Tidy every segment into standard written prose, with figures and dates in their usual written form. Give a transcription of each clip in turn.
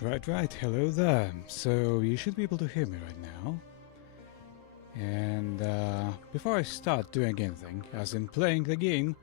Right, hello there. So you should be able to hear me right now. And before I start doing anything, as in playing the game,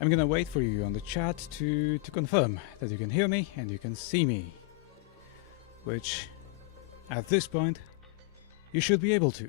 I'm gonna wait for you on the chat to confirm that you can hear me and you can see me. Which, at this point, you should be able to.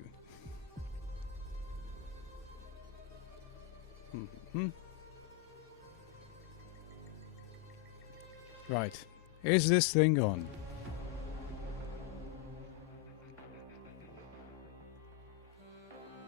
Right. Is this thing on?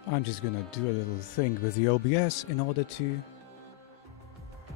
I'm just gonna do a little thing with the OBS in order to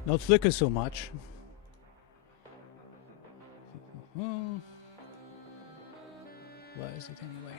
not flicker so much. Where is it anyway?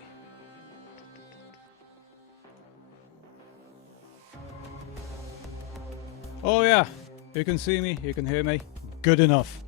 Oh yeah, you can see me, you can hear me. Good enough.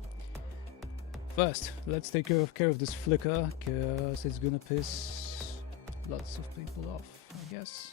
First, let's take care of this flicker, because it's gonna piss lots of people off, I guess.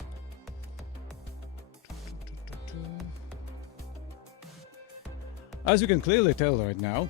As you can clearly tell right now,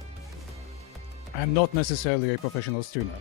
I'm not necessarily a professional streamer.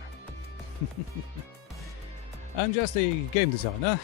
I'm just a game designer,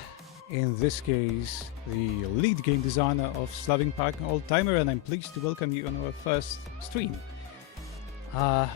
in this case the lead game designer of SlavicPunk Oldtimer, and I'm pleased to welcome you on our first stream.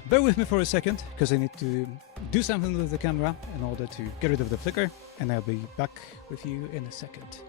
Bear with me for a second, because I need to do something with the camera in order to get rid of the flicker, and I'll be back with you in a second.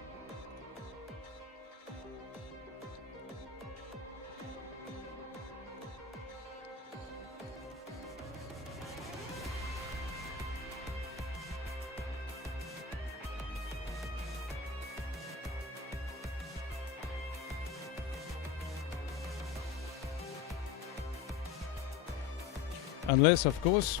Unless, of course,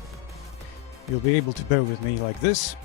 you'll be able to bear with me like this.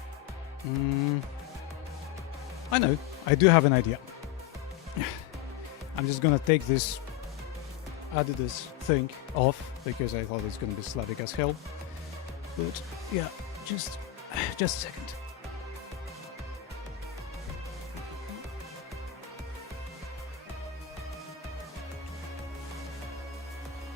I know, I do have an idea. I'm just gonna take this Adidas thing off, because I thought it's gonna be Slavic as hell. But yeah, just a second.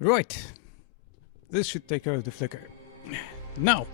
Right, this should take care of the flicker. Now,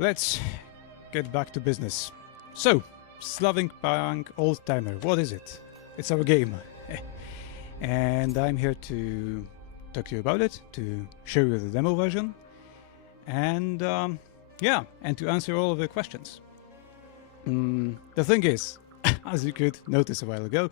let's get back to business. So, SlavicPunk Oldtimer, what is it? It's our game. And I'm here to talk to you about it, to show you the demo version, and yeah, and to answer all of the questions. The thing is, as you could notice a while ago,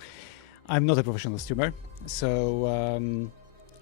I'm not a professional streamer, so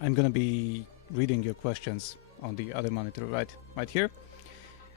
I'm gonna be reading your questions on the other monitor right here.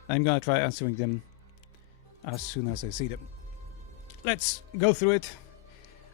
I'm gonna try answering them as soon as I see them. Let's go through it.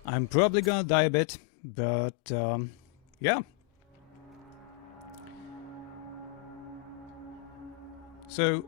I'm probably gonna die a bit, but yeah. So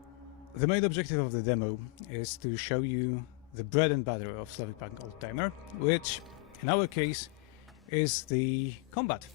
the main objective of the demo is to show you the bread and butter of SlavicPunk Oldtimer, which in our case is the combat.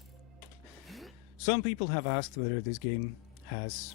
Some people have asked whether this game has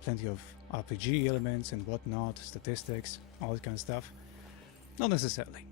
plenty of RPG elements and whatnot, statistics, all that kind of stuff. Not necessarily.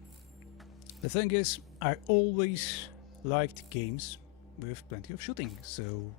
The thing is, I always liked games with plenty of shooting, so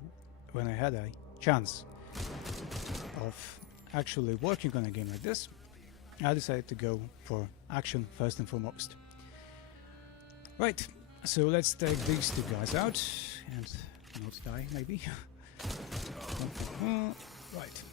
when I had a chance of actually working on a game like this, I decided to go for action first and foremost. Right, so let's take these two guys out and not die, maybe. Right.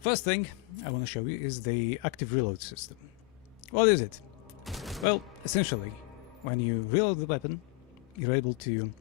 First thing I want to show you is the active reload system. What is it? Well, essentially, when you reload the weapon, you're able to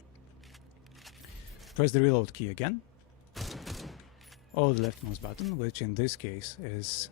press the reload key again, or the left mouse button, which in this case is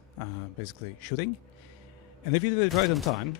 basically shooting. And if you do it right on time,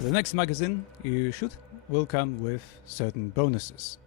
the next magazine you shoot will come with certain bonuses.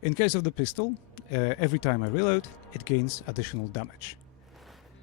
In case of the pistol, every time I reload, it gains additional damage.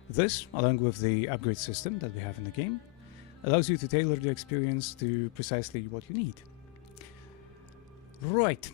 This, along with the upgrade system that we have in the game, allows you to tailor the experience to precisely what you need. Right.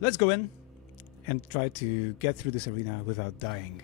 Let's go in and try to get through this arena without dying.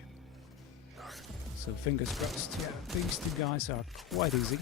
So fingers crossed. Yeah, these two guys are quite easy.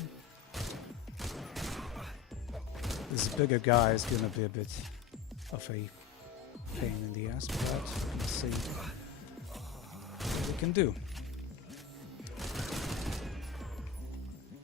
This bigger guy is gonna be a bit of a pain in the ass, but let's see what we can do.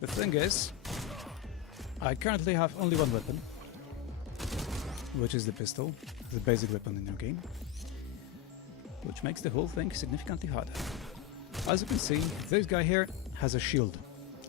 The thing is, I currently have only one weapon, which is the pistol, the basic weapon in our game, which makes the whole thing significantly harder. As you can see, this guy here has a shield,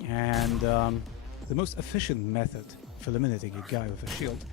and the most efficient method of eliminating a guy with a shield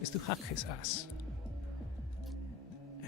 is to hack his ass.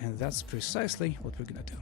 And that's precisely what we're gonna do.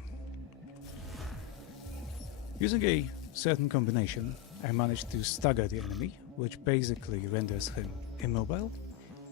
Using a certain combination, I managed to stagger the enemy, which basically renders him immobile,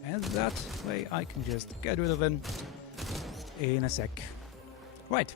and that way I can just get rid of him in a sec. Right.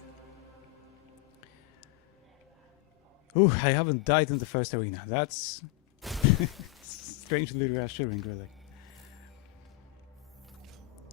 Ooh, I haven't died in the first arena. That's strangely reassuring, really.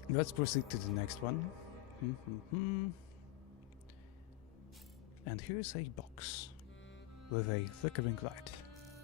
Let's proceed to the next one. And here's a box with a flickering light.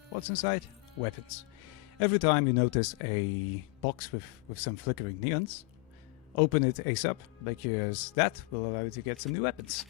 What's inside? Weapons. Every time you notice a box with some flickering neons, open it ASAP, because that will allow you to get some new weapons.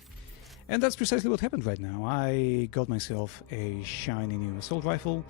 And that's precisely what happened right now. I got myself a shiny new assault rifle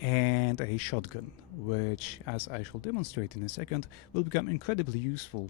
and a shotgun, which, as I shall demonstrate in a second, will become incredibly useful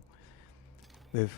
with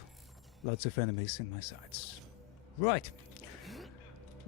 lots of enemies in my sights. Right,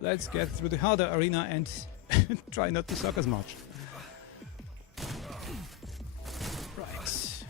let's get through the harder arena and try not to suck as much. Right.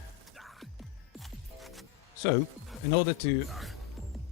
So, in order to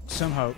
somehow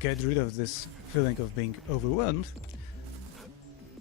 get rid of this feeling of being overwhelmed,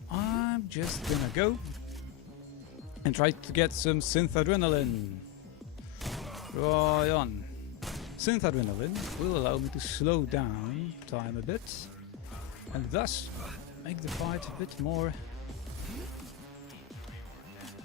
I'm just gonna go and try to get some synth adrenaline. Right on. Synth adrenaline will allow me to slow down time a bit and thus make the fight a bit more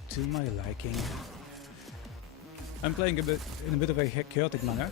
to my liking. I'm playing in a bit of a chaotic manner.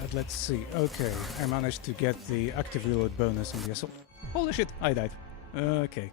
But let's see. Okay, I managed to get the active reload bonus on the assault. Holy shit, I died. Okay.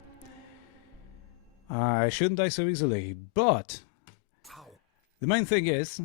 I shouldn't die so easily, but the main thing is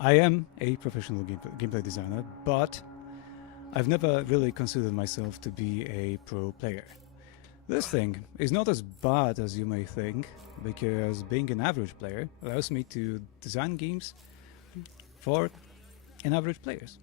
I am a professional gameplay designer, but I've never really considered myself to be a pro player. This thing is not as bad as you may think, because being an average player allows me to design games for average players.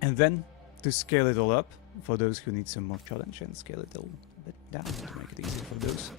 And then to scale it all up for those who need some more challenge, and scale it all a bit down to make it easier for those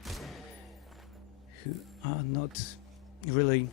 who are not really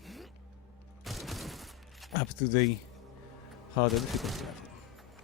up to the harder difficulty level.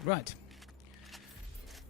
Right.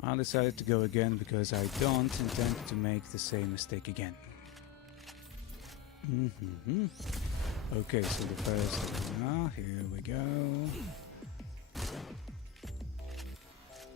I decided to go again because I don't intend to make the same mistake again. Okay, so the first one, here we go.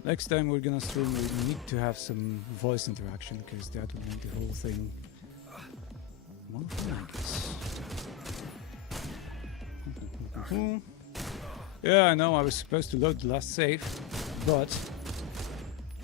Next time we're gonna stream, we need to have some voice interaction, because that would make the whole thing more fun, I guess. Yeah, I know I was supposed to load the last save, but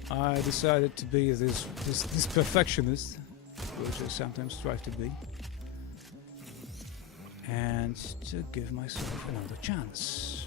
I decided to be this perfectionist, which I sometimes strive to be, and to give myself another chance.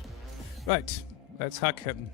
Right, let's hack him.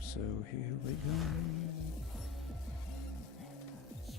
So here we go.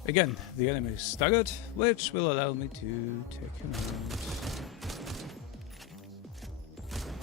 Again, the enemy is staggered, which will allow me to take him out.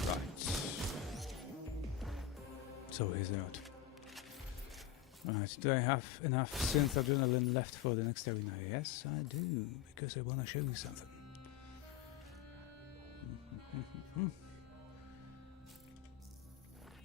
Right. So he's out. Right, do I have enough synth adrenaline left for the next arena? Yes, I do, because I want to show you something.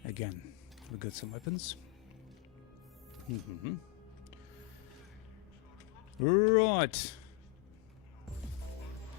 Again, we got some weapons. Right.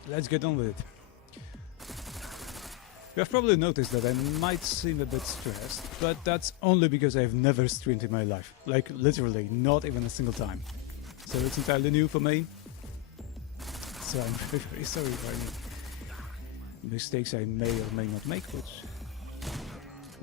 Let's get on with it. You have probably noticed that I might seem a bit stressed, but that's only because I've never streamed in my life. Like, literally, not even a single time. So it's entirely new for me. So I'm very, very sorry for any mistakes I may or may not make, which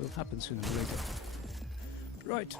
will happen sooner or later. Right.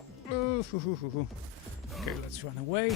Okay, let's run away.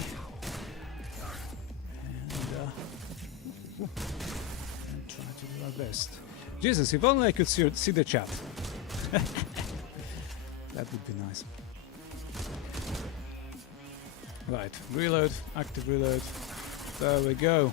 And try to do our best. Jesus, if only I could see the chat. That would be nice. Right, reload, active reload. There we go.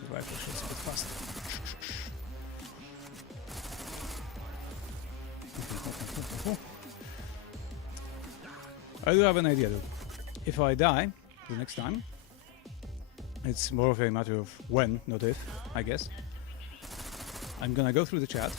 The rifle shoots a bit faster. I do have an idea though. If I die the next time, it's more of a matter of when, not if, I guess. I'm gonna go through the chat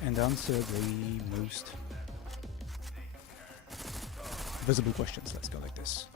and answer the most visible questions. Let's go like this.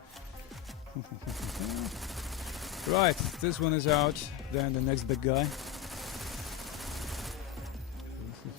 Right, this one is out. Then the next big guy.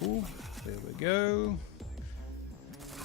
There we go.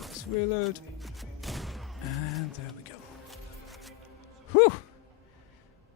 Let's reload. And there we go. Whew!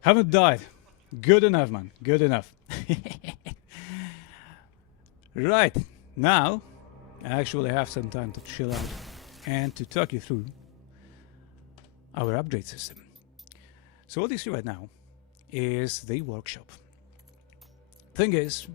Haven't died. Good enough, man. Good enough. Right, now I actually have some time to chill out and to talk you through our upgrade system. So what you see right now is the workshop. Thing is,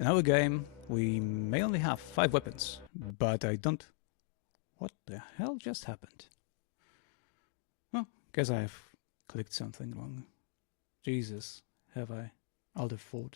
in our game we may only have 5 weapons, but I don't... What the hell just happened? Well, guess I've clicked something wrong. Jesus, have I? Alt F4.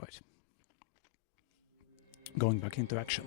Right. Going back into action.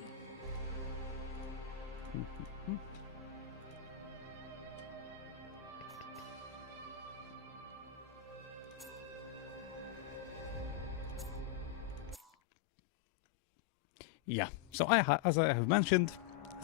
Yeah, so as I have mentioned,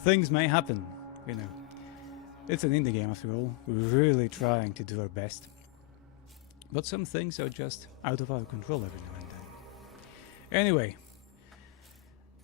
things may happen, you know. It's an indie game after all, we're really trying to do our best. But some things are just out of our control every now and then. Anyway,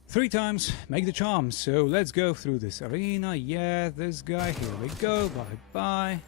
3 times make the charm, so let's go through this arena. Yeah, this guy, here we go, bye-bye.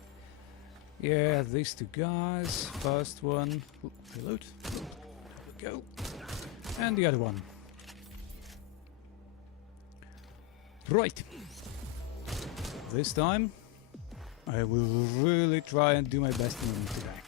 Yeah, these 2 guys, first one, reload, here we go, and the other one. Right, this time I will really try and do my best in today.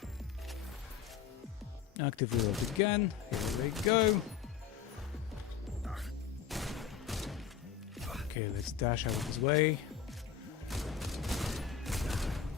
Active reload again, here we go. Okay, let's dash out of his way.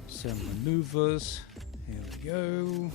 Some maneuvers, here we go.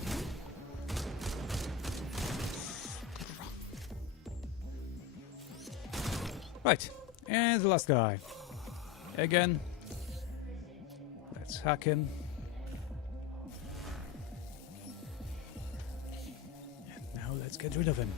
Right, and the last guy. Again. Let's hack him. And now let's get rid of him.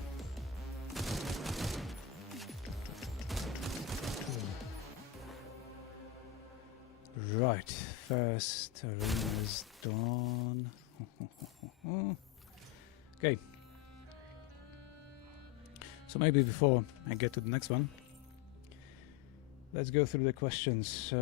Right, first arena is done. Okay. So maybe before I get to the next one, let's go through the questions.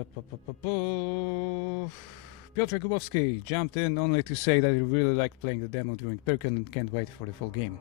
Piotr Gołkowski jumped in only to say that he really liked playing the demo during Pirken and can't wait for the full game.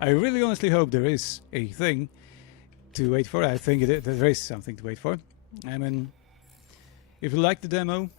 I really honestly hope there is a thing to wait for. I think there is something to wait for. I mean, if you like the demo,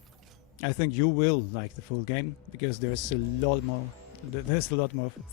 I think you will like the full game, because there's a lot more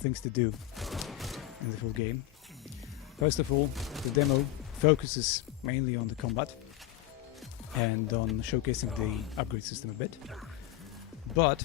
things to do in the full game. First of all, the demo focuses mainly on the combat and on showcasing the upgrade system a bit, but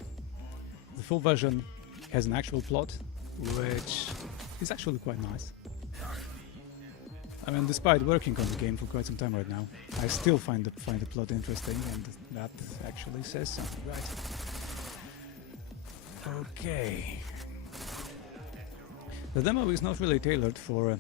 the full version has an actual plot, which is actually quite nice. I mean, despite working on the game for quite some time right now, I still find the plot interesting, and that actually says something, right? Okay. The demo is not really tailored for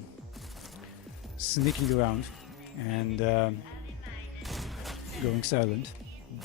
sneaking around and going silent,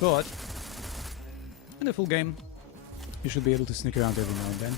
but in the full game you should be able to sneak around every now and then.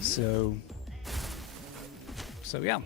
So yeah,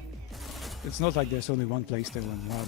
it's not like there's only one playstyle and one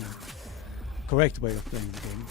correct way of playing the game.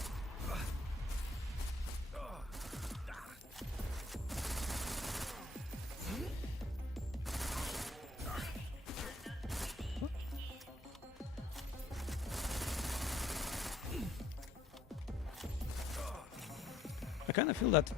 I kind of feel that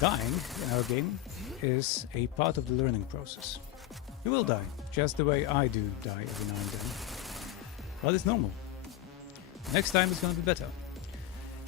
dying in our game is a part of the learning process. You will die, just the way I do die every now and then. But it's normal. Next time it's gonna be better.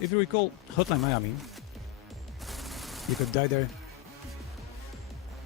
If you recall Hotline Miami, you could die there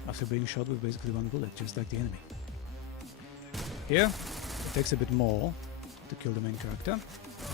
after being shot with basically one bullet, just like the enemy. Here, it takes a bit more to kill the main character,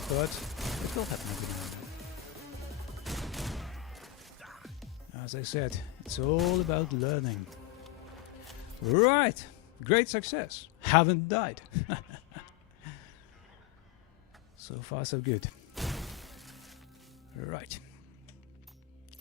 but it will happen every now and then. As I said, it's all about learning. Right, great success. Haven't died. So far, so good. Right.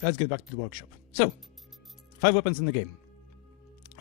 Let's get back to the workshop. So, 5 weapons in the game.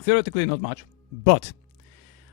Theoretically, not much, but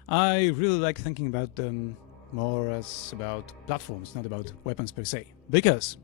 I really like thinking about them more as about platforms, not about weapons per se. Because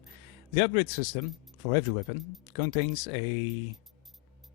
the upgrade system for every weapon contains a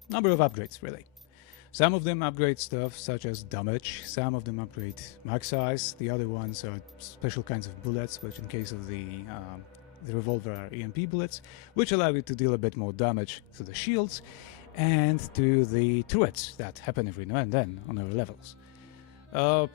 number of upgrades, really. Some of them upgrade stuff such as damage, some of them upgrade mag size, the other ones are special kinds of bullets, which in case of the revolver are EMP bullets, which allow you to deal a bit more damage to the shields and to the turrets that happen every now and then on our levels. On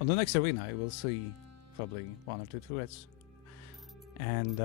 the next arena, you will see probably 1 or 2 turrets, and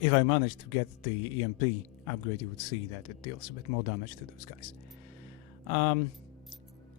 if I manage to get the EMP upgrade, you would see that it deals a bit more damage to those guys.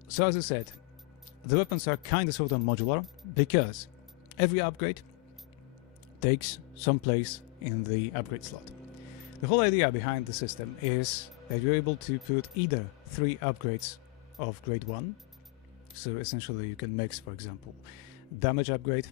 So as I said, the weapons are kind of sort of modular because every upgrade takes some place in the upgrade slot. The whole idea behind the system is that you're able to put either 3 upgrades of grade 1, so essentially you can mix, for example, damage upgrade,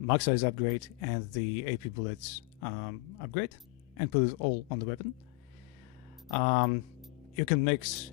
mag size upgrade, and the AP bullets upgrade, and put it all on the weapon. You can mix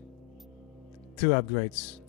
2 upgrades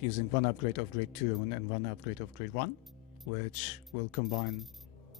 using 1 upgrade of grade 2 and 1 upgrade of grade 1, which will combine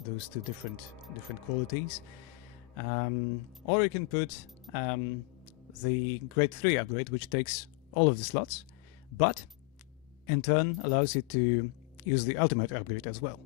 those 2 different qualities. Or you can put the grade 3 upgrade, which takes all of the slots, but in turn allows you to use the ultimate upgrade as well.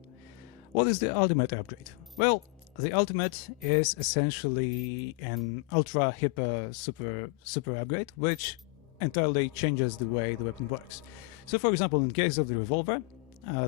What is the ultimate upgrade? Well, the ultimate is essentially an ultra hyper super upgrade, which entirely changes the way the weapon works. So for example, in case of the revolver,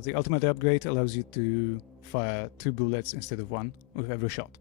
the ultimate upgrade allows you to fire 2 bullets instead of 1 with every shot.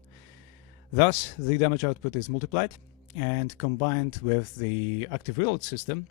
Thus, the damage output is multiplied, and combined with the active reload system,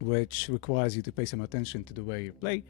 which requires you to pay some attention to the way you play,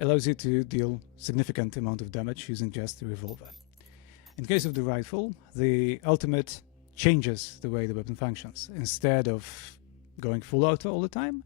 allows you to deal significant amount of damage using just the revolver. In case of the rifle, the ultimate changes the way the weapon functions. Instead of going full auto all the time,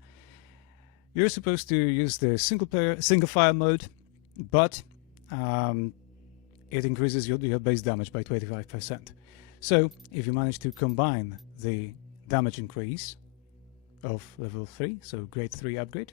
you're supposed to use the single fire mode, but it increases your base damage by 25%. So if you manage to combine the damage increase of level 3, so grade 3 upgrade,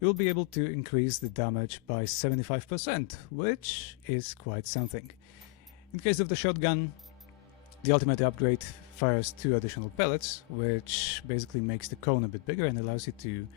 you'll be able to increase the damage by 75%, which is quite something. In case of the shotgun, the ultimate upgrade fires 2 additional pellets, which basically makes the cone a bit bigger and allows you to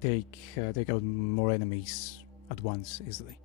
take out more enemies at once easily.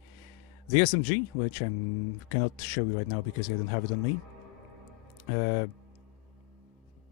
The SMG, which I cannot show you right now because I don't have it on me,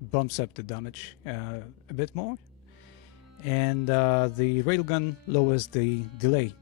bumps up the damage a bit more, and the railgun lowers the delay.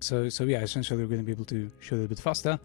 So yeah, essentially we're going to be able to shoot it a bit faster,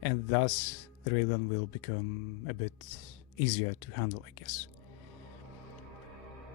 and thus the railgun will become a bit easier to handle, I guess.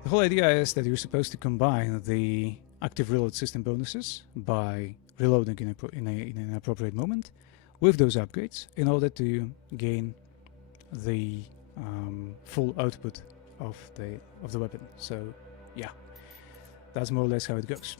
The whole idea is that you're supposed to combine the active reload system bonuses by reloading in an appropriate moment with those upgrades in order to gain the full output of the weapon. So yeah, that's more or less how it goes.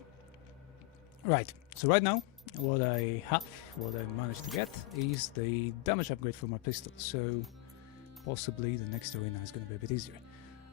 Right, so right now what I managed to get is the damage upgrade for my pistol, so possibly the next arena is going to be a bit easier.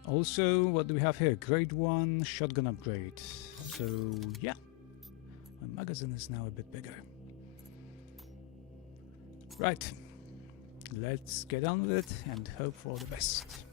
Also, what do we have here? Grade 1 shotgun upgrade. So yeah, my magazine is now a bit bigger. Right, let's get on with it and hope for the best.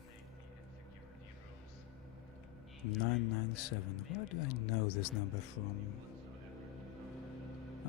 997. Where do I know this number from?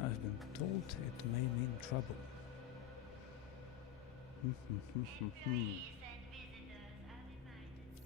I've been told it may mean trouble.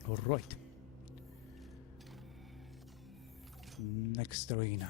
Alright. Next arena.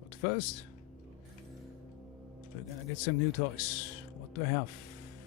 But first, we're gonna get some new toys. What do I have?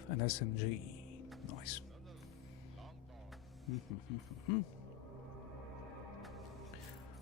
An SMG. Nice.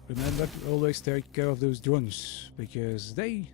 Remember to always take care of those drones, because they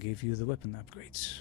give you the weapon upgrades.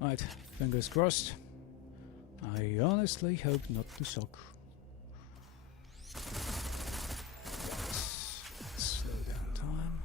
Right, fingers crossed. I honestly hope not to suck. Let's slow down time.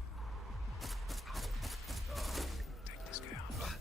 Take this guy out.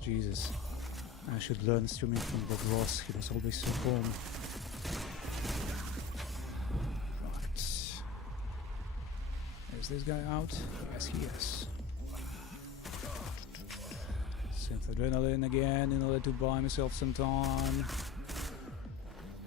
Jesus. I should learn streaming from Bob Ross, he was always so calm. Right. Is this guy out? Yes, he is. Synth adrenaline again in order to buy myself some time.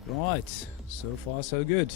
Right, so far so good.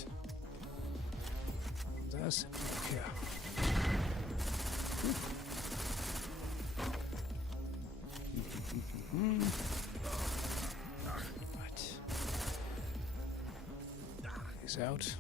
That's here. Right. He's out.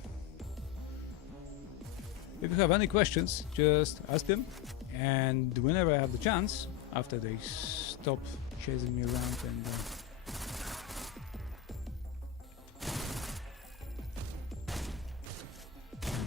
If you have any questions, just ask them. And whenever I have the chance, after they stop chasing me around and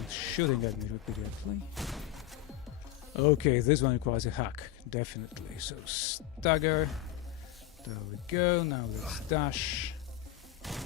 shooting at me repeatedly. Okay, this one requires a hack, definitely. So stagger. There we go. Now let's dash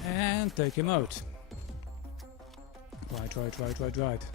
and take him out. Right.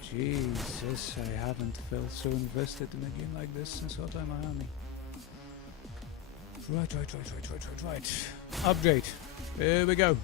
Jesus, I haven't felt so invested in a game like this since Oldtimer Miami. Right. Upgrade. Here we go.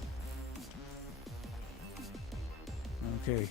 Okay.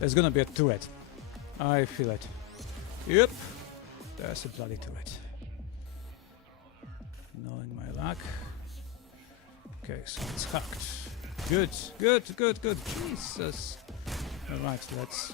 There's gonna be a turret. I feel it. Yep. There's a bloody turret. Knowing my luck. Okay, so it's hacked. Good. Jesus. Alright, let's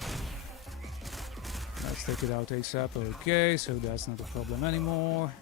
take it out ASAP. Okay, so that's not a problem anymore.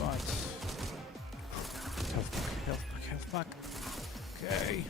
Right. Health pack. Okay.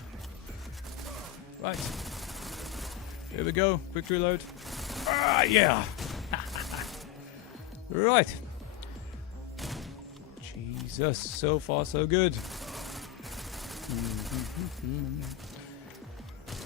Right. Here we go. Quick reload. Ah, yeah. Right. Jesus, so far so good.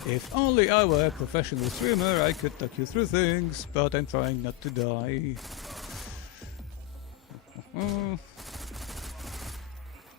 If only I were a professional streamer, I could talk you through things, but I'm trying not to die.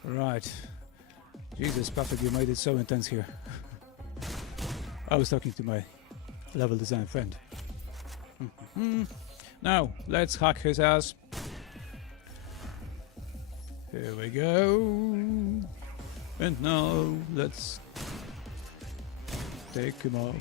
Right. Jesus, Patrick, you made it so intense here. I was talking to my level design friend. Now, let's hack his ass. Here we go. And now, let's take him out.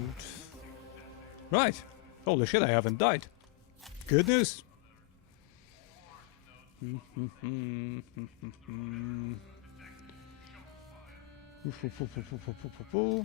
Right. Holy shit, I haven't died. Good news.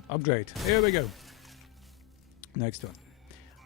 Upgrade. Here we go. Next one.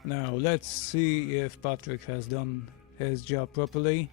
Now, let's see if Patrick has done his job properly.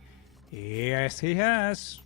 Yes, he has.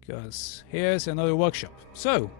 Because here's another workshop. So,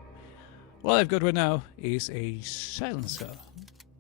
what I've got right now is a silencer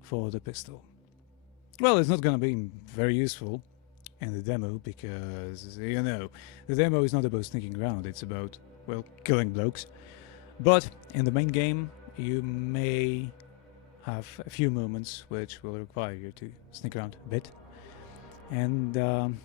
for the pistol. Well, it's not going to be very useful in the demo because, you know, the demo is not about sneaking around, it's about, well, killing blokes. But in the main game, you may have a few moments which will require you to sneak around a bit. and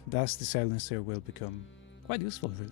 thus the silencer will become quite useful, really.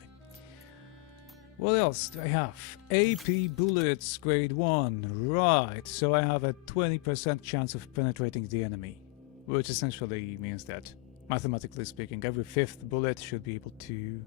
What else do I have? AP bullets, grade 1. Right, so I have a 20% chance of penetrating the enemy, which essentially means that, mathematically speaking, every 5th bullet should be able to,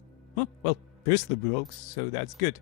well, pierce the blocks, so that's good.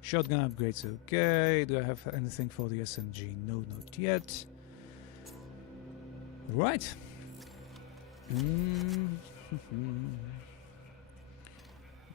Shotgun upgrades, okay. Do I have anything for the SMG? No, not yet. Right.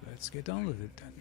Let's get on with it then.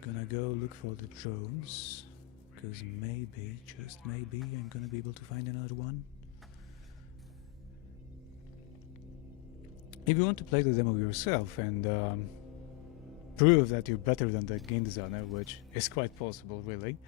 Gonna go look for the drones, because maybe, just maybe, I'm gonna be able to find another one. If you want to play the demo yourself and prove that you're better than the game designer, which is quite possible, really,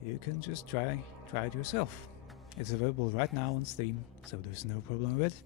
you can just try it yourself. It's available right now on Steam, so there's no problem with it.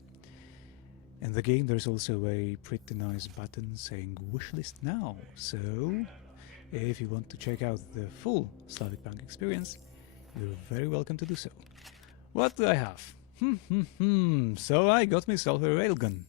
In the game there's also a pretty nice button saying wishlist now, so if you want to check out the full SlavicPunk experience, you're very welcome to do so. What do I have? So I got myself a railgun,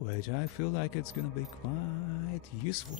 which I feel like it's gonna be quite useful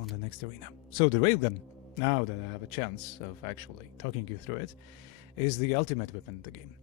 on the next arena. So the railgun, now that I have a chance of actually talking you through it, is the ultimate weapon in the game.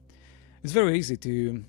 It's very easy to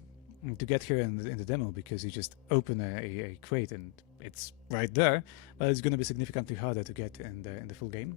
get here in the demo, because you just open a crate and it's right there, but it's going to be significantly harder to get in the full game.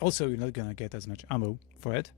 Also, you're not going to get as much ammo for it,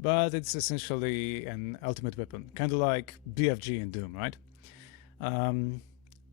but it's essentially an ultimate weapon, kind of like BFG in Doom, right?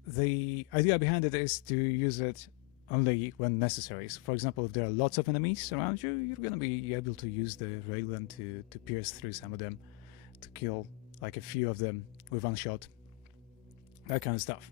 The idea behind it is to use it only when necessary. So, for example, if there are lots of enemies around you, you're going to be able to use the railgun to pierce through some of them, to kill like a few of them with one shot, that kind of stuff.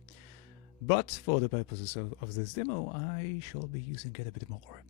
But for the purposes of this demo, I shall be using it a bit more.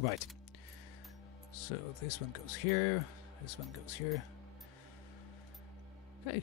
Right, so this one goes here, this one goes here. Okay,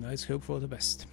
let's hope for the best.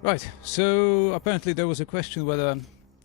Right, so apparently there was a question whether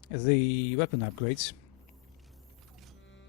the weapon upgrades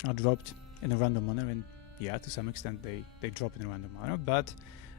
are dropped in a random manner, and yeah, to some extent they drop in a random manner, but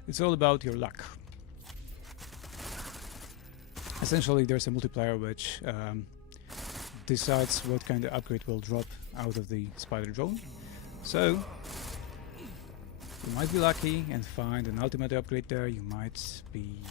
it's all about your luck. Essentially there's a multiplier which decides what kind of upgrade will drop out of the spider drone. So you might be lucky and find an ultimate upgrade there, you might be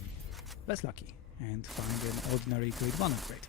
less lucky and find an ordinary grade 1 upgrade.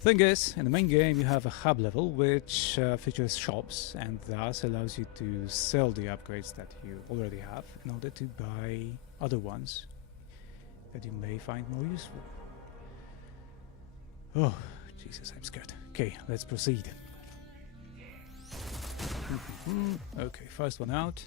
Thing is, in the main game you have a hub level which features shops and thus allows you to sell the upgrades that you already have in order to buy other ones that you may find more useful. Oh, Jesus, I'm scared. Okay, let's proceed. Okay, first one out.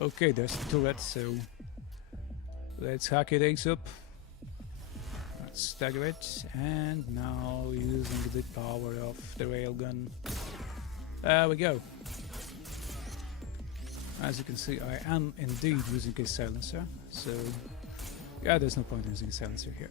Okay, there's a turret, so let's hack it ASAP. Let's stagger it, and now using the power of the railgun. There we go. As you can see, I am indeed using a silencer, so yeah, there's no point in using a silencer here.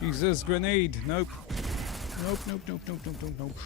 Jesus, grenade! Nope. Nope, nope, nope, nope, nope, nope, nope.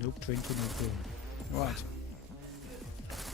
Nope, twinkle, nope. Right.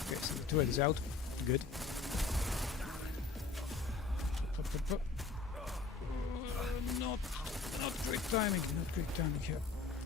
Okay, so the turret is out. Good. Not great timing, not great timing here.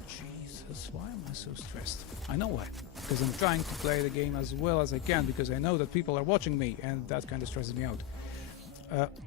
Jesus, why am I so stressed? I know why. Because I'm trying to play the game as well as I can, because I know that people are watching me, and that kind of stresses me out.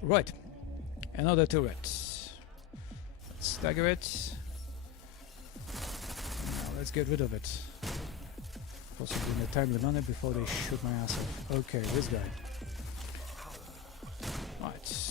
Right. Another turret. Let's stagger it. Now let's get rid of it. Possibly in a timely manner before they shoot my ass off. Okay, this guy. Right.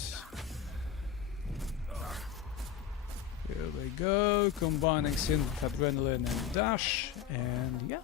Here we go, combining synth, adrenaline and dash, and yeah,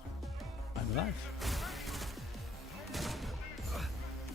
I'm alive.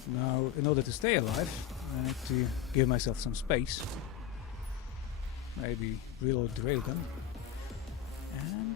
Now, in order to stay alive, I have to give myself some space. Maybe reload the railgun, and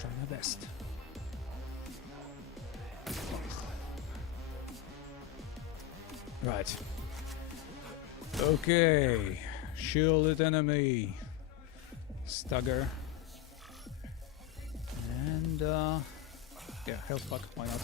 try my best. Right. Okay, shielded enemy, stagger, and yeah, health pack, why not?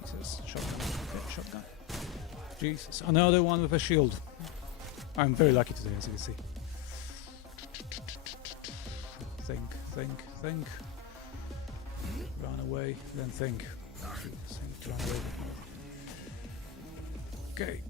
Jesus, shotgun, okay, shotgun. Jesus, another one with a shield. I'm very lucky today, as you can see. Think. Run away, then think. Run away. Okay.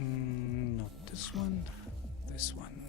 Not this one. This one.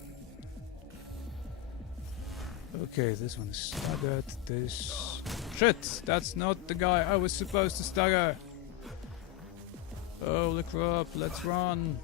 Okay, this one is staggered. This... Shit! That's not the guy I was supposed to stagger! Holy crap, let's run!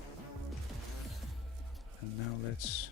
And now let's...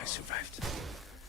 I survived.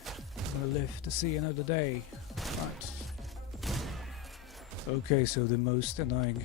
I'm gonna live to see another day. Right. Okay, so the most annoying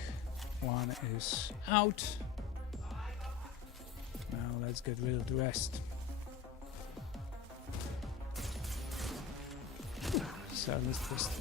one is out. Now let's get rid of the rest. Silence twist.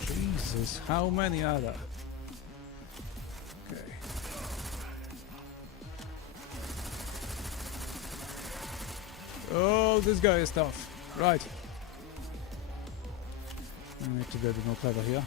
Jesus, how many are there? Okay. Oh, this guy is tough. Right. I need to be a bit more clever here.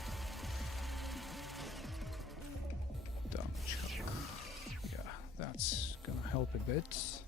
Yeah, that's gonna help a bit.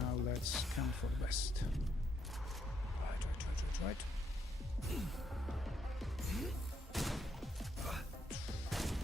Now let's come for the best. Right.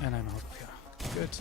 And I'm out here. Good.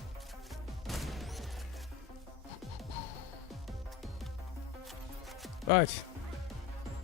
Right.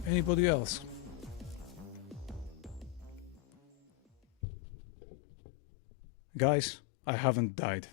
Anybody else? Guys, I haven't died.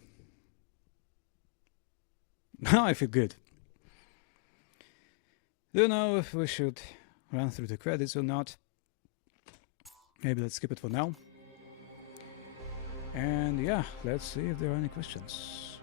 Now I feel good. Don't know if we should run through the credits or not. Maybe let's skip it for now. And yeah, let's see if there are any questions.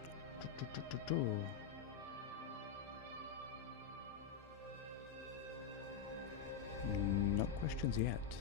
No questions yet.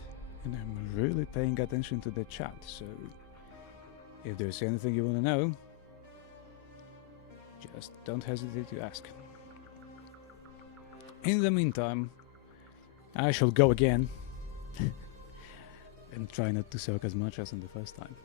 And I'm really paying attention to the chat, so if there's anything you want to know, just don't hesitate to ask. In the meantime, I shall go again and try not to soak as much as in the first time.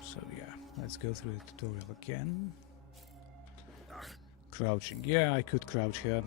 So yeah, let's go through the tutorial again. Crouching. Yeah, I could crouch here,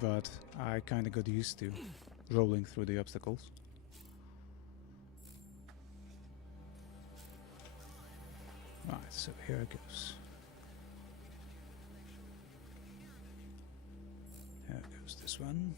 but I kinda got used to rolling through the obstacles. Right, so here it goes. Here goes this one.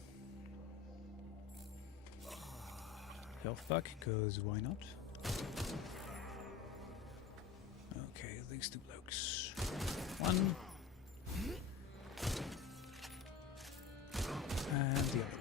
Health pack, because why not? Okay, these two blokes. One. And the other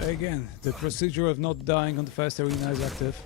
one. Again, the procedure of not dying on the first arena is active.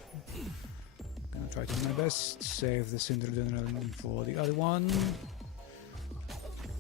Gonna try to do my best. Save the Cinder Adrenaline for the other one.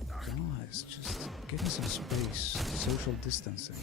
Guys, just give me some space. Social distancing.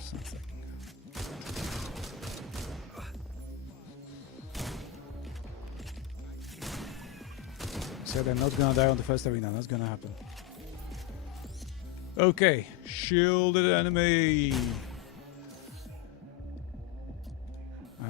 Something. Said I'm not gonna die on the first arena, that's gonna happen. Okay, shielded enemy.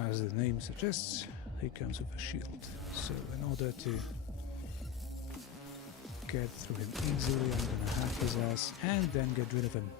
As the name suggests, he comes with a shield. So in order to get through him easily, I'm gonna hack his ass and then get rid of him.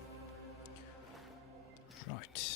Right.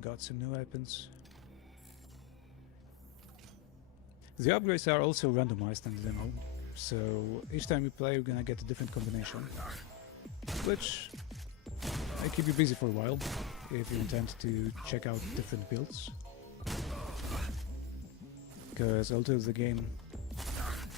Got some new weapons. The upgrades are also randomized in the demo, so each time you play, you're gonna get a different combination, which may keep you busy for a while if you intend to check out different builds. Because although the game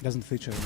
doesn't feature any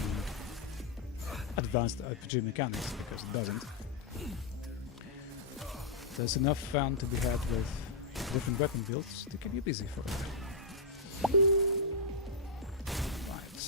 advanced RPG mechanics, because it doesn't. There's enough fun to be had with different weapon builds to keep you busy for a while. Right.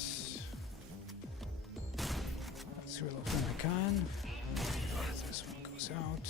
Let's reload when I can. This one goes out.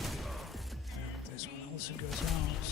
And this one also goes out.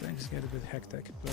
Things get a bit hectic, but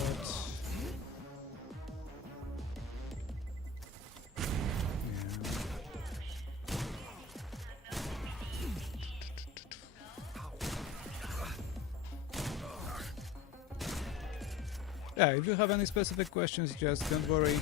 yeah, if you have any specific questions, just don't worry.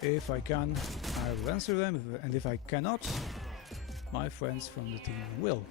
If I can, I will answer them, and if I cannot, my friends from the team will.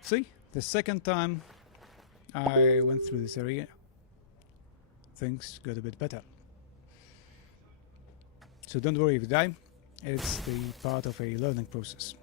See, the second time I went through this area, things got a bit better. So don't worry if you die, it's the part of a learning process.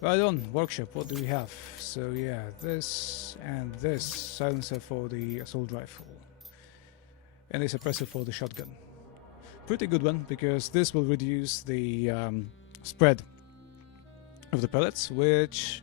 Right on, workshop, what do we have? So yeah, this and this silencer for the assault rifle. And a suppressor for the shotgun. Pretty good one, because this will reduce the spread of the pellets, which,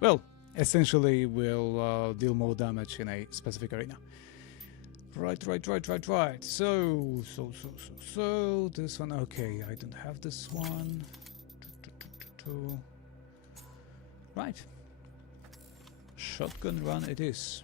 well, essentially will deal more damage in a specific arena. Right. So this one, okay, I don't have this one. Right. Shotgun run it is.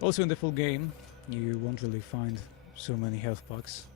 Also in the full game, you won't really find so many health packs.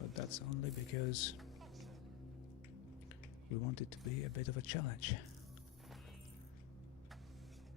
But that's only because we want it to be a bit of a challenge.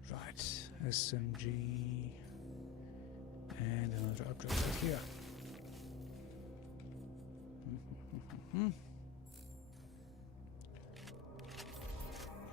Right, SMG and another upgrade right here.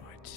Right.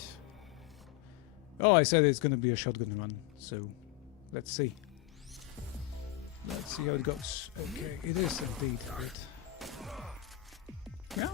Oh, I said it's gonna be a shotgun run, so let's see. Let's see how it goes. Okay, it is indeed, but yeah,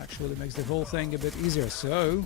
actually makes the whole thing a bit easier. So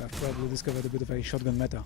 I've probably discovered a bit of a shotgun meta.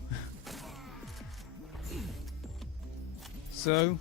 So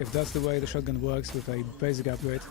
if that's the way the shotgun works with a basic upgrade,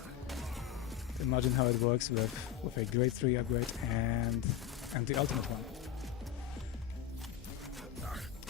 imagine how it works with a grade 3 upgrade and the ultimate one.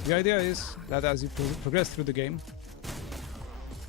The idea is that as you progress through the game,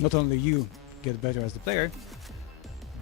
not only you get better as the player,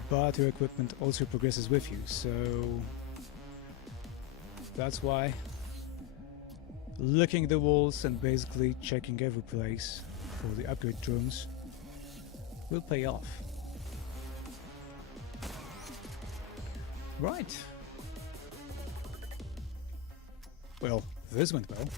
but your equipment also progresses with you. So that's why licking the walls and basically checking every place for the upgrade drones will pay off. Right. Well, this went well.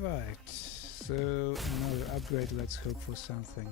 Right. So another upgrade. Let's hope for something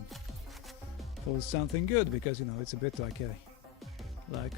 good, because you know it's a bit like a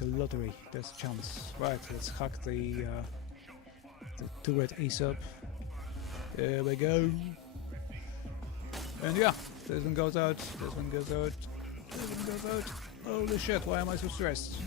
lottery. There's a chance. Right. Let's hack the turret ace up. There we go. And yeah, this one goes out. This one goes out. This one goes out. Holy shit! Why am I so stressed?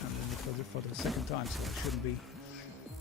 I'm doing it for the second time, so I shouldn't be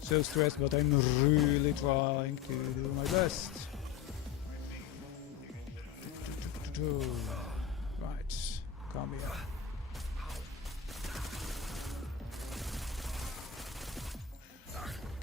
so stressed, but I'm really trying to do my best. Right, come here.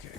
Okay.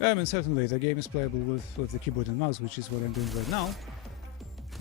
I mean, certainly the game is playable with the keyboard and mouse, which is what I'm doing right now.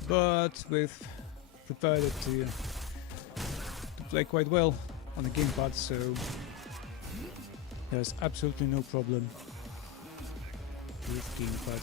But we've prepared it to play quite well on the gamepad, so there's absolutely no problem with gamepad.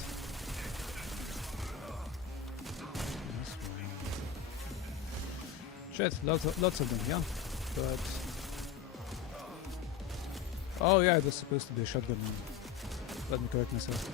Shit, lots of them, yeah. But oh yeah, it was supposed to be a shotgun. Let me correct myself.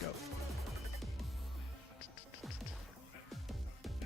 There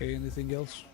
we go. Anything else?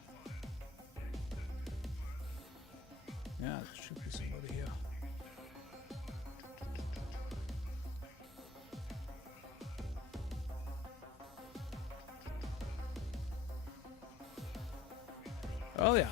Oh yeah.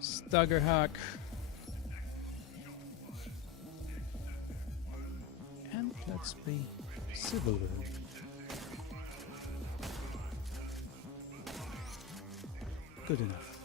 Stagger hack. And let's be civil with him. Good enough.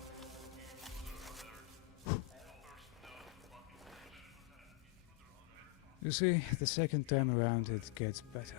You see, the second time around it gets better.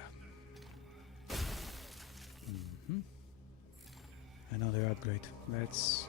Another upgrade. Let's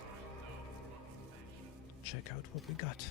check out what we got.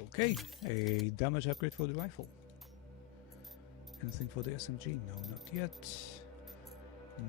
Okay, a damage upgrade for the rifle. Anything for the SMG? No, not yet.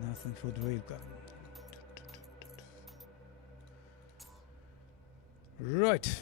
Nothing for the railgun. Right.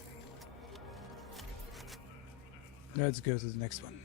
Let's go to the next one.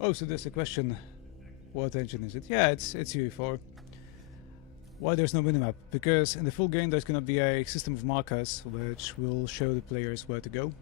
Oh, so there's a question. What engine is it? Yeah, it's UE4. Why there's no minimap? Because in the full game there's gonna be a system of markers which will show the players where to go.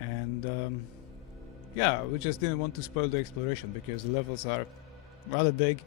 And yeah, we just didn't want to spoil the exploration because the levels are rather big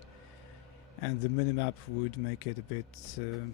and the minimap would make it a bit too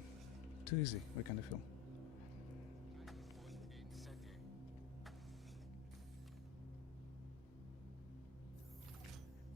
easy, we kind of feel.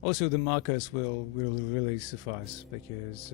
Also, the markers will really suffice because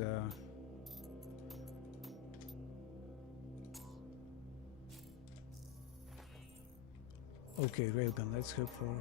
okay, railgun. Let's hope for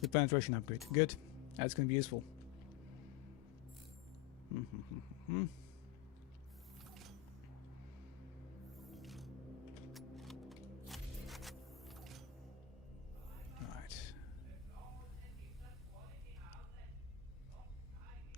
the penetration upgrade. Good, that's gonna be useful.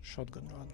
Shotgun run.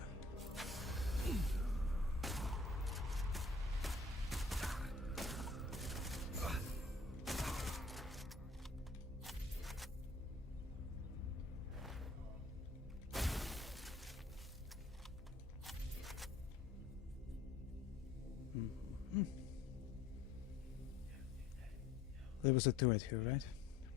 There was a turret here, right?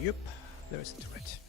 Yep, there is a turret.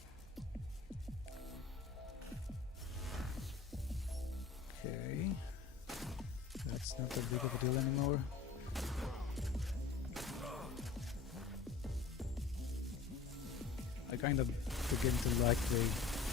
Okay, that's not that big of a deal anymore. I kind of begin to like the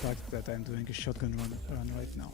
fact that I'm doing a shotgun run right now.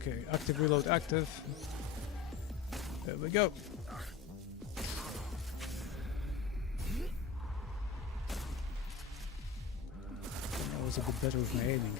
Okay, active reload active. There we go. I was a bit better with my aiming.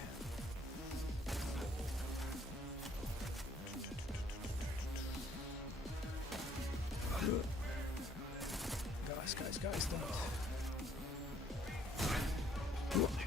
Guys, don't.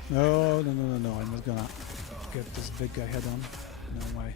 No, I'm not gonna get this big guy head on. No way.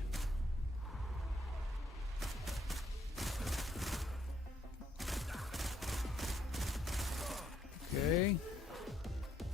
Okay.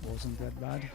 Wasn't that bad.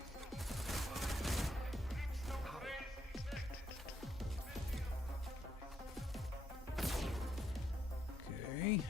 Okay.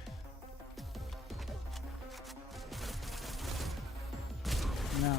Now,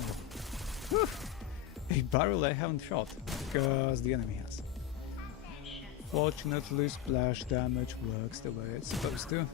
whew, a barrel I haven't shot because the enemy has. Fortunately, splash damage works the way it's supposed to.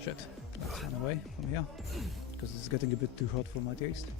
Shit, let's run away from here because it's getting a bit too hot for my taste.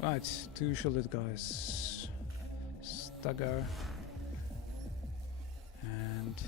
Right, two shielded guys. Stagger and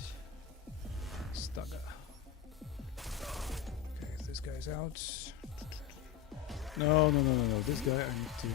Stagger. Okay, this guy's out. No, this guy I need to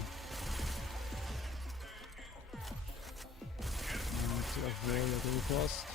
avoid at all cost.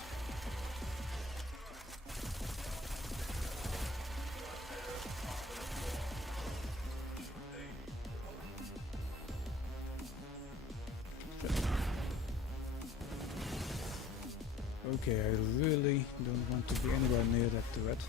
Okay, I really don't want to be anywhere near that turret.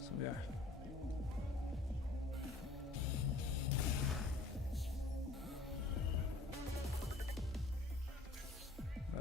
So yeah,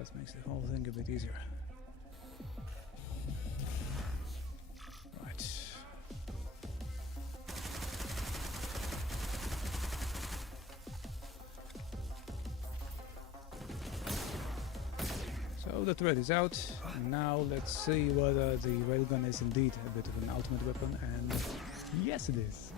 That makes the whole thing a bit easier. Right. So the thread is out. Now let's see whether the railgun is indeed a bit of an ultimate weapon, and yes it is.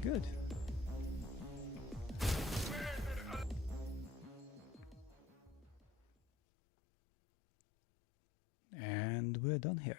Good. And we're done here.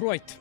Right.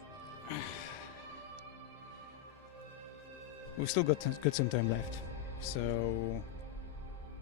We've still got some time left, so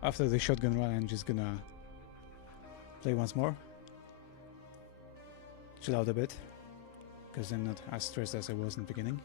after the shotgun run I'm just gonna play once more, chill out a bit, because I'm not as stressed as I was in the beginning.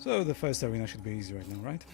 So the first arena should be easy right now, right?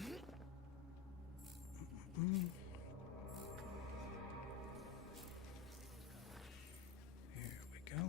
Here we go.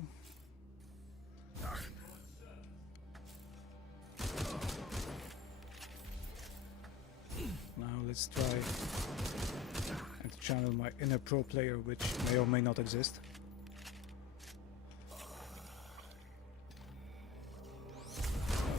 Now let's try and channel my inner pro player, which may or may not exist.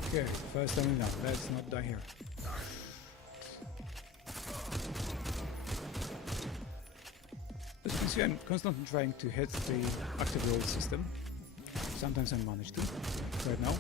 Okay, first arena, let's not die here. As you can see, I'm constantly trying to hit the active roll system. Sometimes I manage to, right now,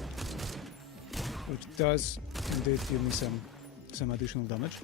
which does indeed give me some additional damage,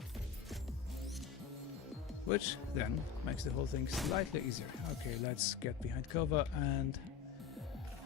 which then makes the whole thing slightly easier. Okay, let's get behind cover and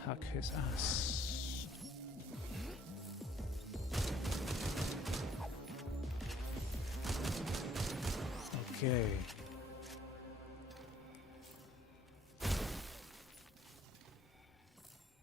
hack his ass. Okay.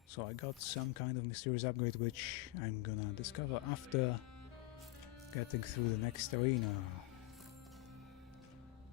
So I got some kind of mysterious upgrade, which I'm gonna discover after getting through the next arena.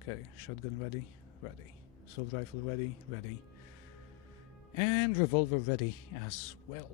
Okay, shotgun ready, ready. Assault rifle ready, ready. And revolver ready as well.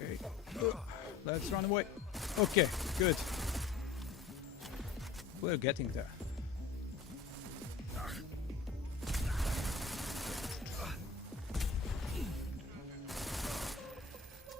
Okay, let's run away. Okay, good. We're getting there.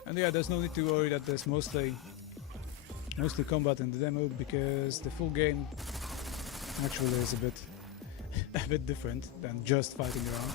And yeah, there's no need to worry that there's mostly combat in the demo, because the full game actually is a bit different than just fighting around.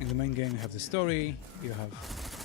In the main game you have the story, you have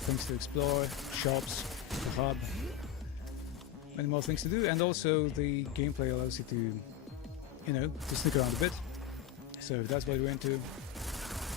things to explore, shops, the hub, many more things to do, and also the gameplay allows you to, you know, to stick around a bit. So if that's what you're into,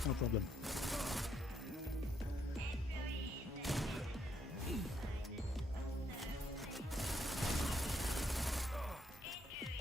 no problem.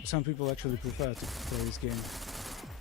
Some people actually prefer to play this game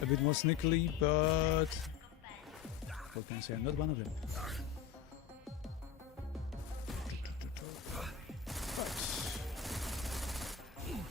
a bit more sneakily, but what can I say, I'm not one of them.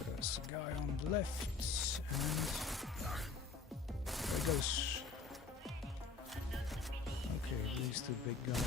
There's a guy on the left, and there he goes. Okay, these two big guys.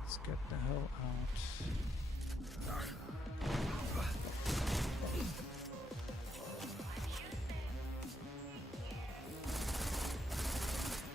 Let's get the hell out.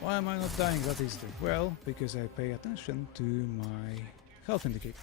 Why am I not dying that easily? Well, because I pay attention to my health indicator.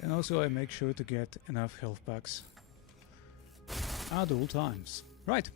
And also I make sure to get enough health packs at all times. Right,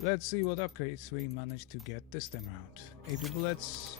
let's see what upgrades we managed to get this time around. 80 bullets.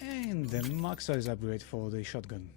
And the max size upgrade for the shotgun.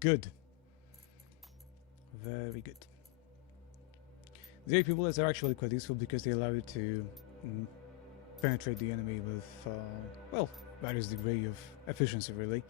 Good. Very good. The AP bullets are actually quite useful because they allow you to penetrate the enemy with, well, various degree of efficiency, really.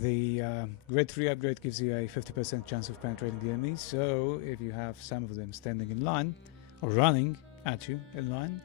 The grade 3 upgrade gives you a 50% chance of penetrating the enemies, so if you have some of them standing in line or running at you in line,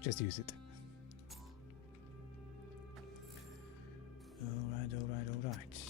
just use it. Alright.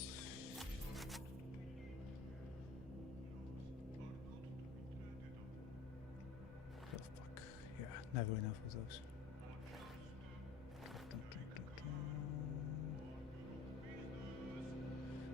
Oh fuck, yeah, never enough of those.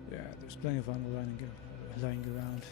Yeah, there's plenty of ammo lying around.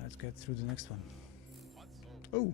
Let's get through the next one. Oh,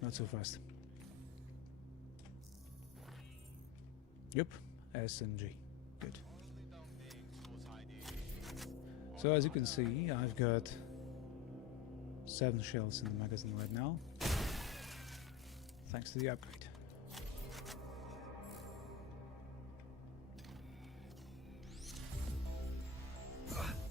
not so fast. Yep, SMG. Good. So as you can see, I've got 7 shells in the magazine right now, thanks to the upgrade.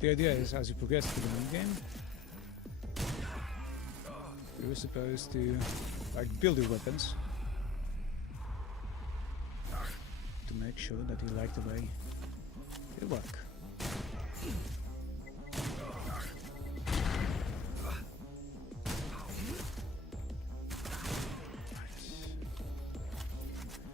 The idea is, as you progress through the main game, you're supposed to build your weapons to make sure that you like the way they work.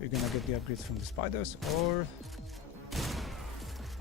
You're gonna get the upgrades from the spiders or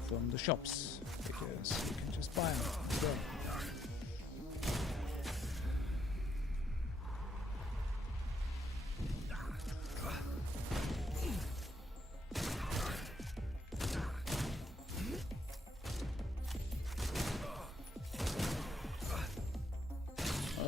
from the shops, because you can just buy them as well.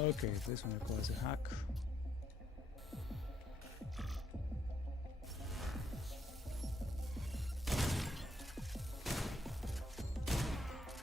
Okay, this one requires a hack.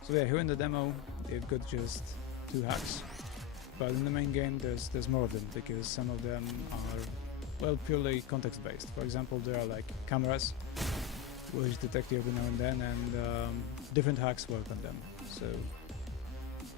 So yeah, here in the demo you've got just 2 hacks, but in the main game there's more of them, because some of them are, well, purely context based. For example, there are like cameras which detect you every now and then, and different hacks work on them. So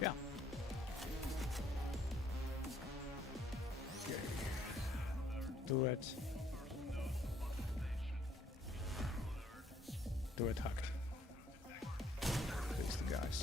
yeah. Okay. Turret hacked. Face the guys.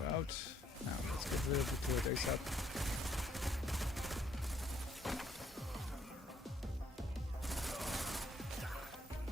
They're out. Now let's get rid of the turret ASAP.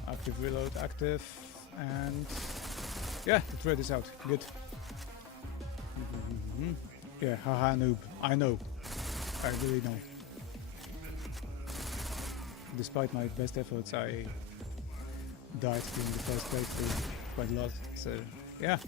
Active reload, active, and yeah, the turret is out. Good. Yeah, haha, noob. I know. I really know. Despite my best efforts, I died during the first playthrough quite a lot, so yeah.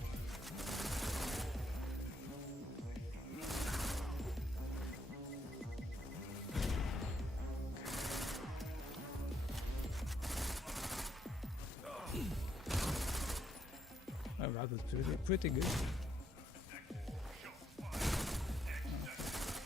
Oh, that was pretty good.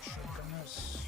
Shotgunners.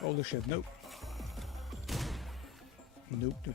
Holy shit, nope. Nope. Okay,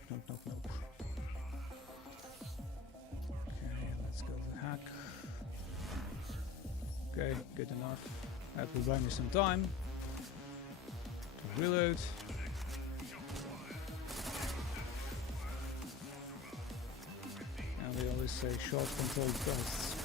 let's go to hack. Okay, good enough. That will buy me some time to reload. And they always say short controlled bursts.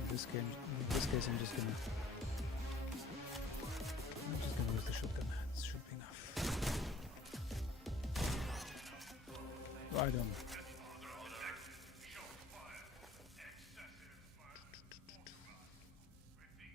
In this case, I'm just gonna use the shotgun. This should be enough. Right on.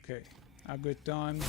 Okay, upgrade time.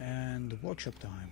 And workshop time.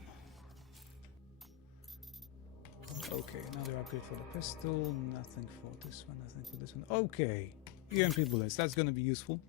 Okay, another upgrade for the pistol. Nothing for this one, nothing for this one. Okay, EMP bullets. That's gonna be useful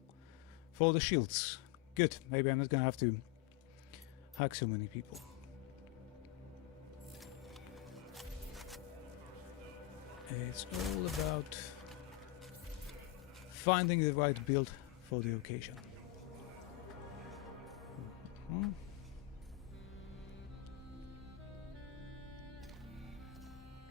for the shields. Good, maybe I'm not gonna have to hack so many people. It's all about finding the right build for the occasion.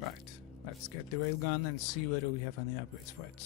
Right, let's get the railgun and see whether we have any upgrades for it.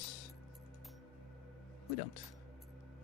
We don't.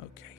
Okay.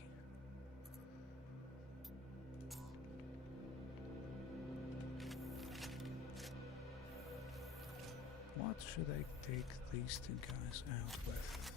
What should I take these two guys out with?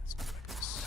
Let's go like this.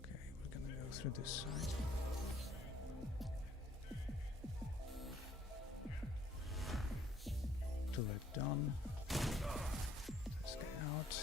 Okay, we're gonna go through this side. Turret done. Let's get out.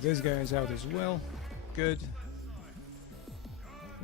This guy is out as well. Good.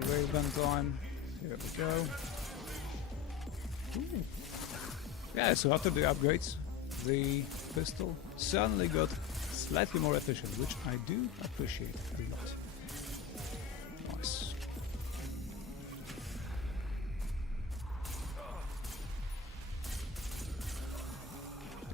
Railgun time. Here we go. Ooh. Yeah, so after the upgrades, the pistol suddenly got slightly more efficient, which I do appreciate a lot. Nice.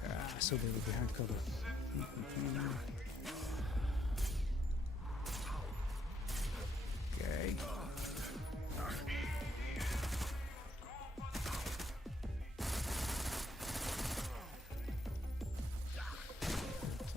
Yeah, so they were behind cover. Okay.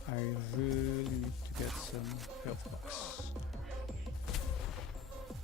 I really need to get some health packs.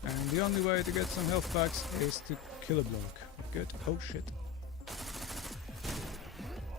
And the only way to get some health packs is to kill a bloke. Good. Oh shit.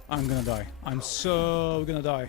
I'm gonna die. I'm so gonna die.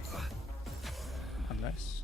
Unless...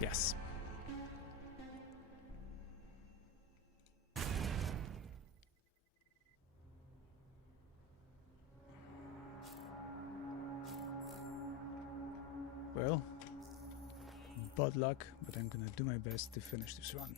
Yes. Well, bad luck, but I'm gonna do my best to finish this run.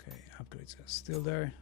Okay, upgrades are still there.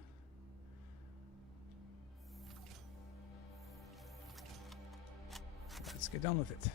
Let's get on with it.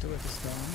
Turret is down.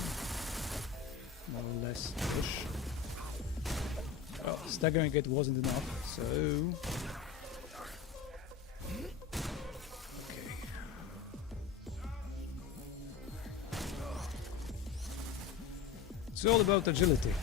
More or less push. Well, staggering it wasn't enough, so... Okay. It's all about agility,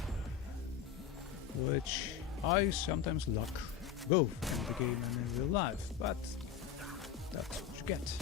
which I sometimes lack both in the game and in real life, but that's what you get.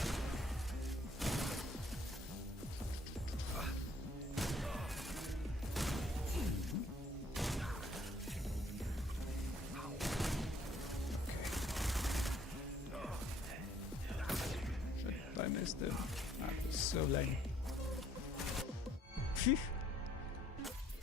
I missed it. That was so lame.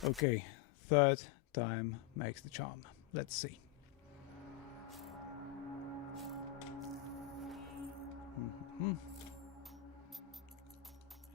Okay, third time makes the charm. Let's see.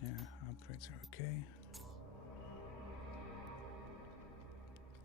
Yeah, upgrades are okay.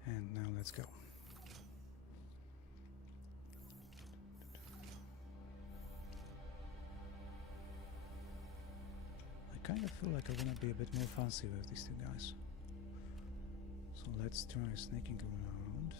And now let's go. I kind of feel like I want to be a bit more fancy with these two guys. So let's try sneaking around.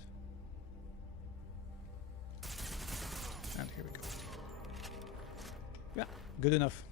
And here we go. Yeah, good enough.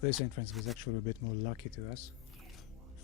This entrance was actually a bit more lucky to us.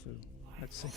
So let's see.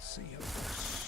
See how it goes.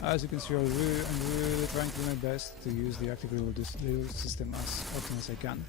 As you can see, I'm really trying to do my best to use the active reload system as often as I can.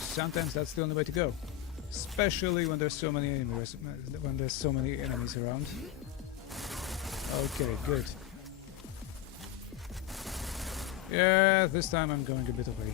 Sometimes that's the only way to go, especially when there's so many enemies. Around. Okay, good. Yeah, this time I'm going a bit of a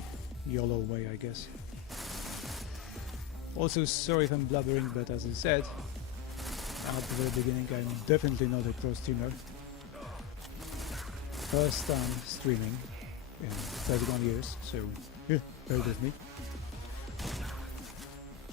YOLO way, I guess. Also, sorry if I'm blabbering, but as I said at the very beginning, I'm definitely not a pro streamer. First time streaming in 31 years, so yeah, bear with me.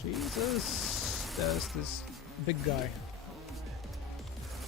Jesus, there's this big guy.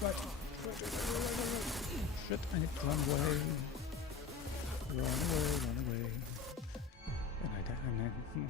Right. Shit, I need to run away. Run away.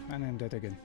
And I'm dead again.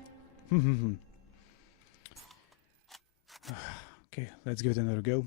Okay, let's give it another go.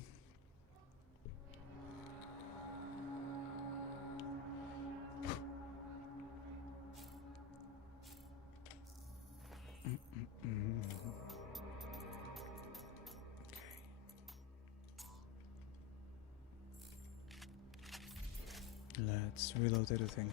Let's reload everything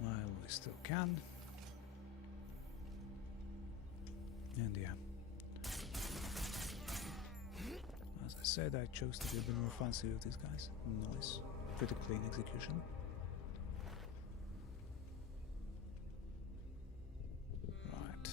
while we still can. And yeah, as I said, I chose to be a bit more fancy with these guys. Nice, pretty clean execution. Right.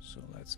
So let's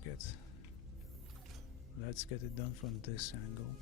get it done from this angle.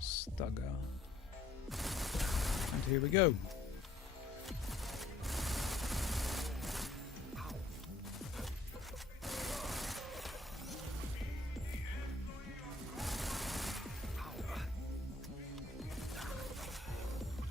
Stagger. And here we go.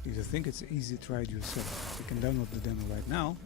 If you think it's easy, try it yourself. You can download the demo right now.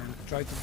And try to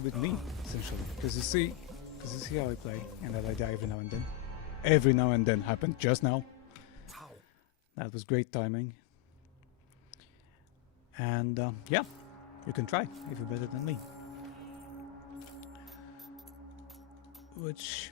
beat me, essentially. Because you see how I play, and that I die every now and then. Every now and then happened just now. That was great timing. And yeah, you can try if you're better than me. Which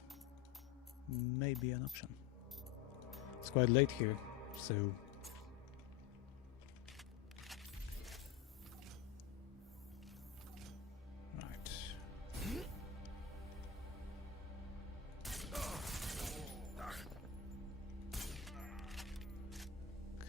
may be an option. It's quite late here, so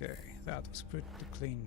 okay, that was pretty clean.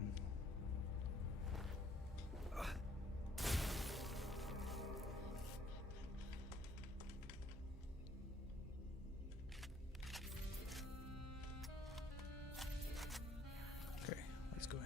Okay, let's go in.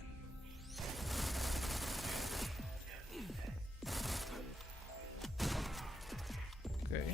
Okay.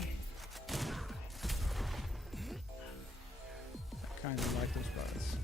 I kind of like those bars.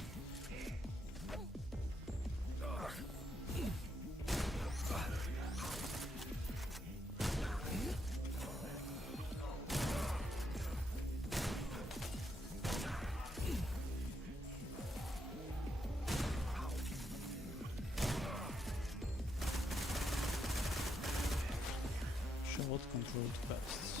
Short controlled bursts.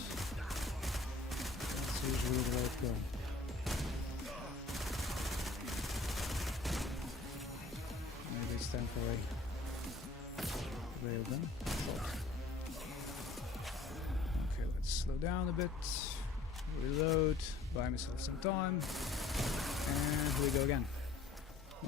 That's usually the way to go. Maybe it's time for a railgun. Okay, let's slow down a bit. Reload. Buy myself some time. And here we go again.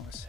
Nice.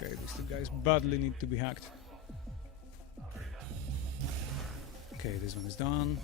Okay, these two guys badly need to be hacked. Okay, this one is done.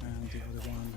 And the other one.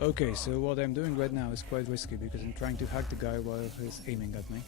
Okay, so what I'm doing right now is quite risky because I'm trying to hack the guy while he's aiming at me.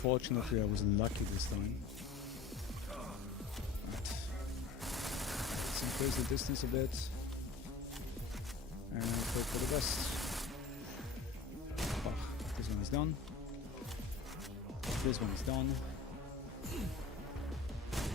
Fortunately, I was lucky this time. Right. Let's increase the distance a bit. And hope for the best. This one is done. This one is done.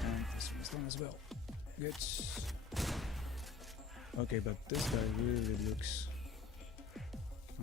And the this one as well. Good. Okay, but this guy really looks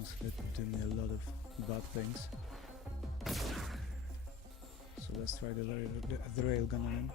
as if to do me a lot of bad things. So let's try the railgun on him.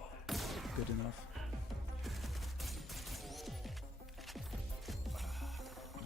Good enough.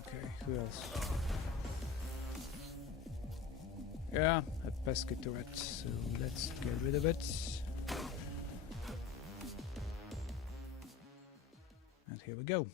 Okay, who else? Yeah, a pesky turret, so let's get rid of it. And here we go.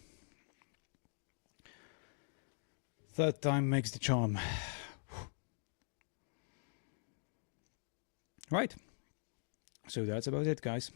Third time makes the charm. Right. So that's about it, guys,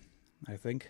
I think.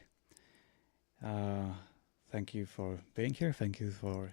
Thank you for being here. Thank you for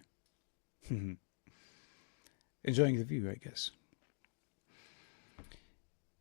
enjoying the view, I guess.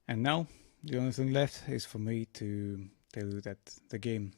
And now, the only thing left is for me to tell you that the game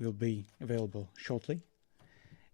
will be available shortly.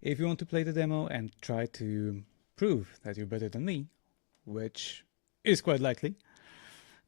If you want to play the demo and try to prove that you're better than me, which is quite likely,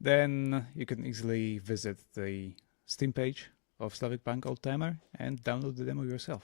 then you can easily visit the Steam page of SlavicPunk Oldtimer and download the demo yourself.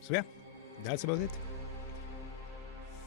So yeah, that's about it.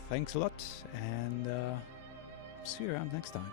Thanks a lot, and see you around next time.